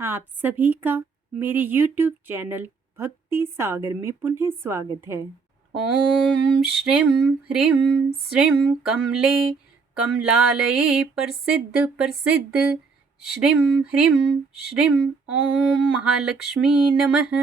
आप सभी का मेरे YouTube चैनल भक्ति सागर में पुनः स्वागत है। ओम श्रीं ह्रीं श्रीं कमले कमलालये प्रसिद्ध प्रसिद्ध श्रीं ह्रीं श्रीं ओम महालक्ष्मी नमः।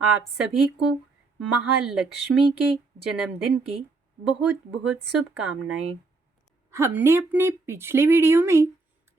आप सभी को महालक्ष्मी के जन्मदिन की बहुत बहुत शुभकामनाएं। हमने अपने पिछले वीडियो में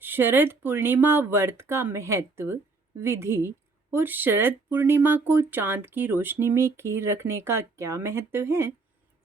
शरद पूर्णिमा व्रत का महत्व, विधि और शरद पूर्णिमा को चांद की रोशनी में खीर रखने का क्या महत्व है,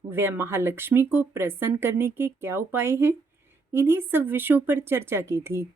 वह महालक्ष्मी को प्रसन्न करने के क्या उपाय हैं, इन्हीं सब विषयों पर चर्चा की थी।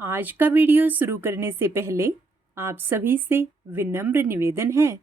आज का वीडियो शुरू करने से पहले आप सभी से विनम्र निवेदन है,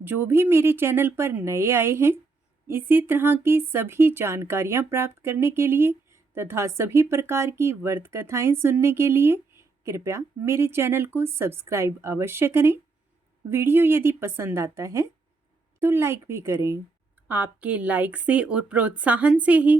जो भी मेरे चैनल पर नए आए हैं, इसी तरह की सभी जानकारियां प्राप्त करने के लिए तथा सभी प्रकार की व्रत कथाएं सुनने के लिए कृपया मेरे चैनल को सब्सक्राइब अवश्य करें। वीडियो यदि पसंद आता है तो लाइक भी करें। आपके लाइक से और प्रोत्साहन से ही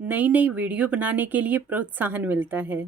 नई नई वीडियो बनाने के लिए प्रोत्साहन मिलता है।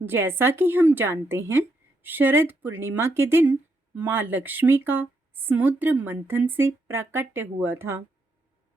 जैसा कि हम जानते हैं, शरद पूर्णिमा के दिन माँ लक्ष्मी का समुद्र मंथन से प्राकट्य हुआ था,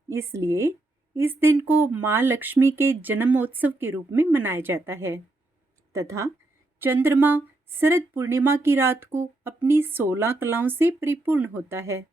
इसलिए इस दिन को माँ लक्ष्मी के जन्मोत्सव के रूप में मनाया जाता है तथा चंद्रमा शरद पूर्णिमा की रात को अपनी 16 कलाओं से परिपूर्ण होता है।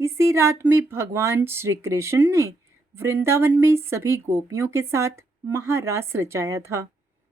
इसी रात में भगवान श्री कृष्ण ने वृंदावन में सभी गोपियों के साथ महारास रचाया था,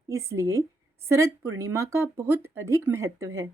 इसलिए शरद पूर्णिमा का बहुत अधिक महत्व है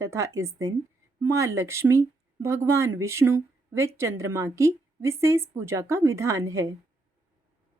तथा इस दिन माँ लक्ष्मी, भगवान विष्णु व चंद्रमा की विशेष पूजा का विधान है,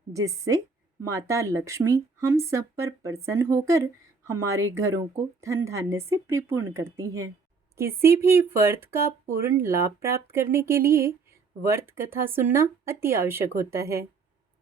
जिससे माता लक्ष्मी हम सब पर प्रसन्न होकर हमारे घरों को धन धान्य से परिपूर्ण करती हैं। किसी भी व्रत का पूर्ण लाभ प्राप्त करने के लिए व्रत कथा सुनना अति आवश्यक होता है।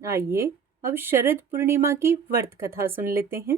आइए अब शरद पूर्णिमा की व्रत कथा सुन लेते हैं।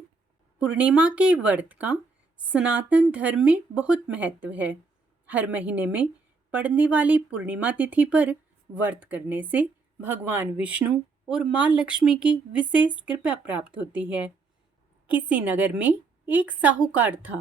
पूर्णिमा के व्रत का सनातन धर्म में बहुत महत्व है। हर महीने में पड़ने वाली पूर्णिमा तिथि पर व्रत करने से भगवान विष्णु और माँ लक्ष्मी की विशेष कृपा प्राप्त होती है। किसी नगर में एक साहूकार था,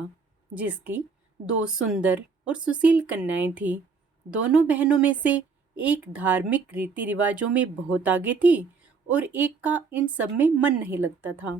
जिसकी 2 सुंदर और सुशील कन्याएं थीं। दोनों बहनों में से एक धार्मिक रीति रिवाजों में बहुत आगे थी और एक का इन सब में मन नहीं लगता था।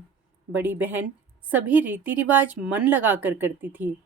बड़ी बहन सभी रीति रिवाज मन लगाकर करती थी,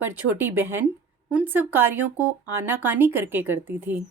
पर छोटी बहन उन सब कार्यों को आनाकानी करके करती थी।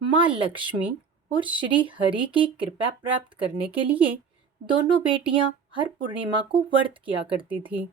माँ लक्ष्मी और श्री हरि की कृपा प्राप्त करने के लिए दोनों बेटियां हर पूर्णिमा को व्रत किया करती थी।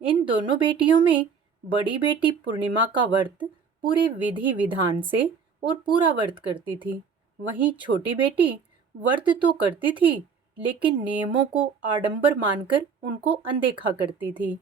इन दोनों बेटियों में बड़ी बेटी पूर्णिमा का व्रत पूरे विधि विधान से और पूरा व्रत करती थी। वहीं छोटी बेटी व्रत तो करती थी, लेकिन नियमों को आडंबर मानकर उनको अनदेखा करती थी।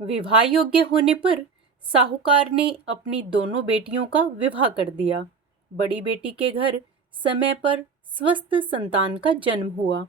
विवाह योग्य होने पर साहूकार ने अपनी दोनों बेटियों का विवाह कर दिया। बड़ी बेटी के घर समय पर स्वस्थ संतान का जन्म हुआ।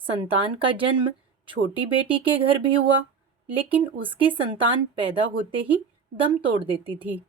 संतान का जन्म छोटी बेटी के घर भी हुआ, लेकिन उसकी संतान पैदा होते ही दम तोड़ देती थी।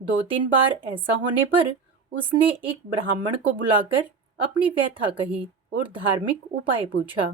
2-3 बार ऐसा होने पर उसने एक ब्राह्मण को बुलाकर अपनी व्यथा कही और धार्मिक उपाय पूछा।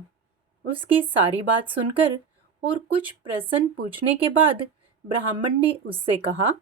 उसकी सारी बात सुनकर और कुछ प्रश्न पूछने के बाद ब्राह्मण ने उससे कहा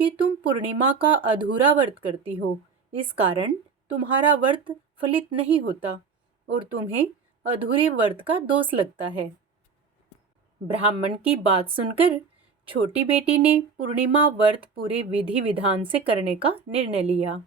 कि तुम पूर्णिमा का अधूरा व्रत करती हो, इस कारण तुम्हारा व्रत फलित नहीं होता और तुम्हें अधूरे व्रत का दोष लगता है। ब्राह्मण की बात सुनकर छोटी बेटी ने पूर्णिमा व्रत पूरे विधि विधान से करने का निर्णय लिया,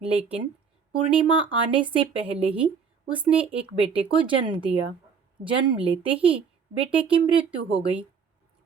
लेकिन पूर्णिमा आने से पहले ही उसने एक बेटे को जन्म दिया। जन्म लेते ही बेटे की मृत्यु हो गई।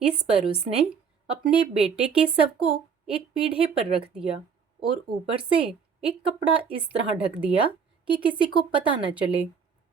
इस पर उसने अपने बेटे के शव को एक पीढ़े पर रख दिया और ऊपर से एक कपड़ा इस तरह ढक दिया कि किसी को पता न चले।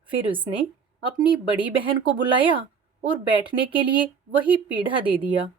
फिर उसने अपनी बड़ी बहन को बुलाया और बैठने के लिए वही पीढ़ा दे दिया।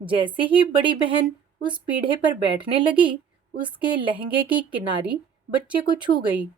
जैसे ही बड़ी बहन उस पीढ़े पर बैठने लगी, उसके लहंगे की किनारी बच्चे को छू गई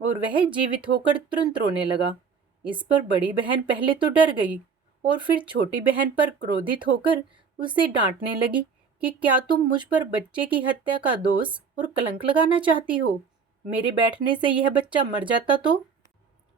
और वह जीवित होकर तुरंत रोने लगा। इस पर बड़ी बहन पहले तो डर गई और फिर छोटी बहन पर क्रोधित होकर उसे डांटने लगी कि क्या तुम मुझ पर बच्चे की हत्या का दोष और कलंक लगाना चाहती हो? मेरे बैठने से यह बच्चा मर जाता तो?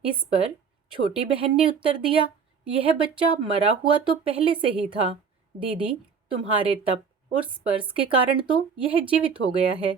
इस पर छोटी बहन ने उत्तर दिया, यह बच्चा मरा हुआ तो पहले से ही था, दीदी, तुम्हारे तप और स्पर्श के कारण तो यह जीवित हो गया है।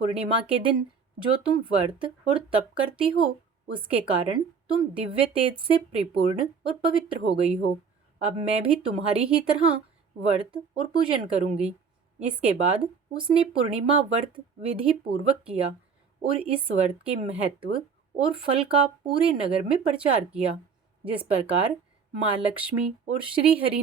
पूर्णिमा के दिन जो तुम व्रत और तप करती हो, उसके कारण तुम दिव्य तेज से परिपूर्ण और पवित्र हो गई हो। अब मैं भी तुम्हारी ही तरह व्रत और पूजन करूंगी। इसके बाद उसने पूर्णिमा व्रत विधि पूर्वक किया और इस व्रत के महत्व और फल का पूरे नगर में प्रचार किया। जिस प्रकार माँ लक्ष्मी और श्री हरि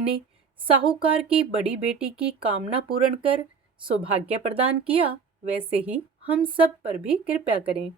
ने साहूकार की बड़ी बेटी की कामना पूर्ण कर सौभाग्य प्रदान किया, वैसे ही हम सब पर भी कृपा करें।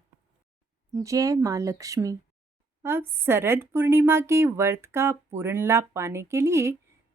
जय माँ लक्ष्मी। अब शरद पूर्णिमा के व्रत का पूर्ण लाभ पाने के लिए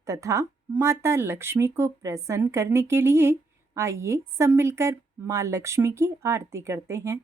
तथा माता लक्ष्मी को प्रसन्न करने के लिए आइए सब मिलकर माँ लक्ष्मी की आरती करते हैं।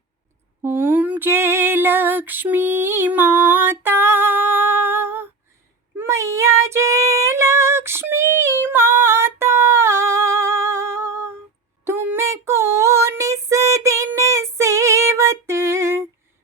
ओम जय लक्ष्मी माता, मैया जय लक्ष्मी माता, तुमको निस दिन सेवत,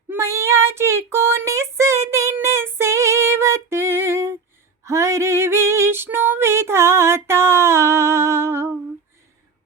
मैया जी को निस दिन सेवत, हर विष्णु विधाता।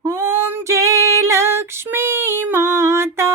ओम जय लक्ष्मी माता,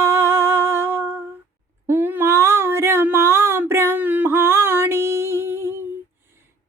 उमा रमा ब्रह्माणी,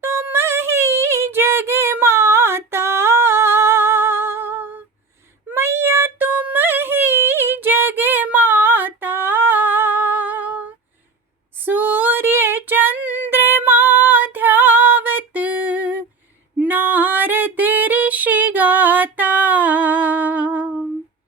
तुम ही जग माता, मैया तुम ही जग माता, सूर्य चंद्रमा ध्यावत, नारद ऋषि गाता।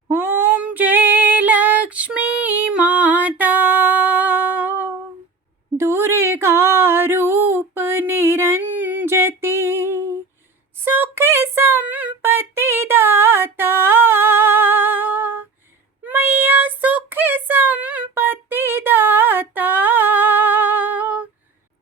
ओम जय लक्ष्मी माता, दुर्गा रूप निरंजती, सुख संपत्ति दाता, मैया सुख संपत्ति दाता,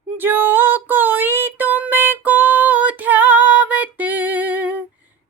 जो कोई तुमको ध्यावत,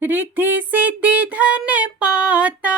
रिद्धि सिद्धि धन पाता।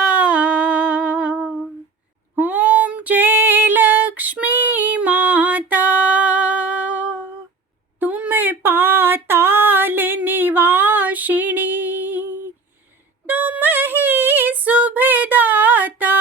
ओम जय लक्ष्मी माता, तुम पाताल निवासिनी, तुम ही शुभदाता,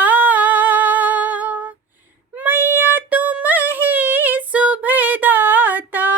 मैया तुम ही शुभदाता,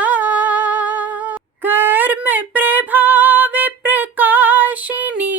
कर्म प्रभाव प्रकाशिनी,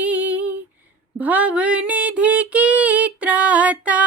भवनिधि की त्राता।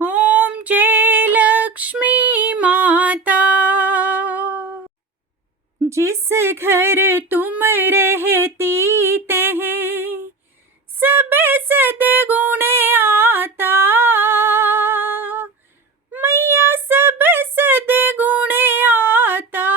ओम जय लक्ष्मी माता, जिस घर तुम रहती तह सब सद्गुण आता, मैया सब सद्गुण आता,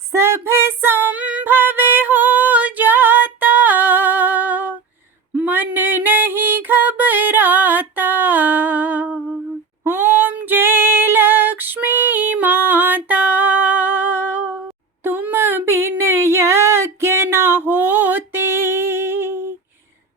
सब संभव हो जाता, मन नहीं घबराता। ओम जय लक्ष्मी माता, तुम बिन यज्ञ न होते,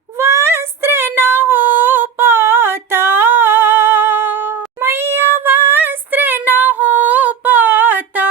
वस्त्र न हो पाता, मैया वस्त्र न हो पाता,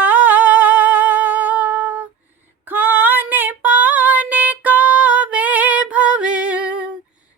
खाने पाने का वैभव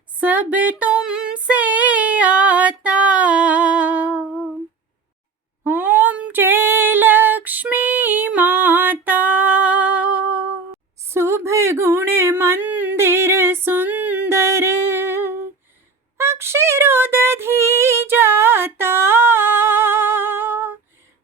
सब तुमसे आता। ओम जय लक्ष्मी माता, शुभ गुण मंदिर सुंदर, अक्षरोदधि जाता,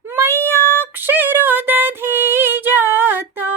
मैया अक्षरोदधि जाता,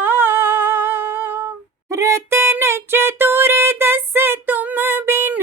रतन चतुर्दश तुम बिन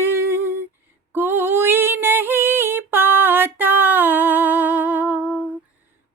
कोई नहीं पाता।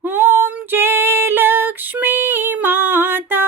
ओम जय लक्ष्मी माता,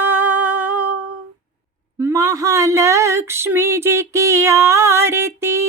महालक्ष्मी जी की आरती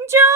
जो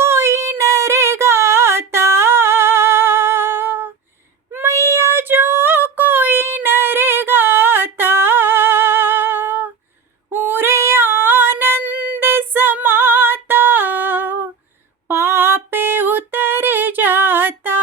कोई नर गाता, मैया जो कोई नर गाता, उरे आनंद समाता, पाप उतर जाता।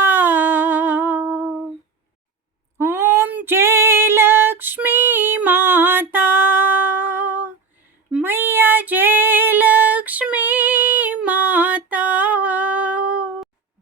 ओम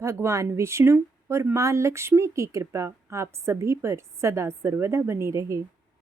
भगवान विष्णु और माँ लक्ष्मी की कृपा आप सभी पर सदा सर्वदा बनी रहे।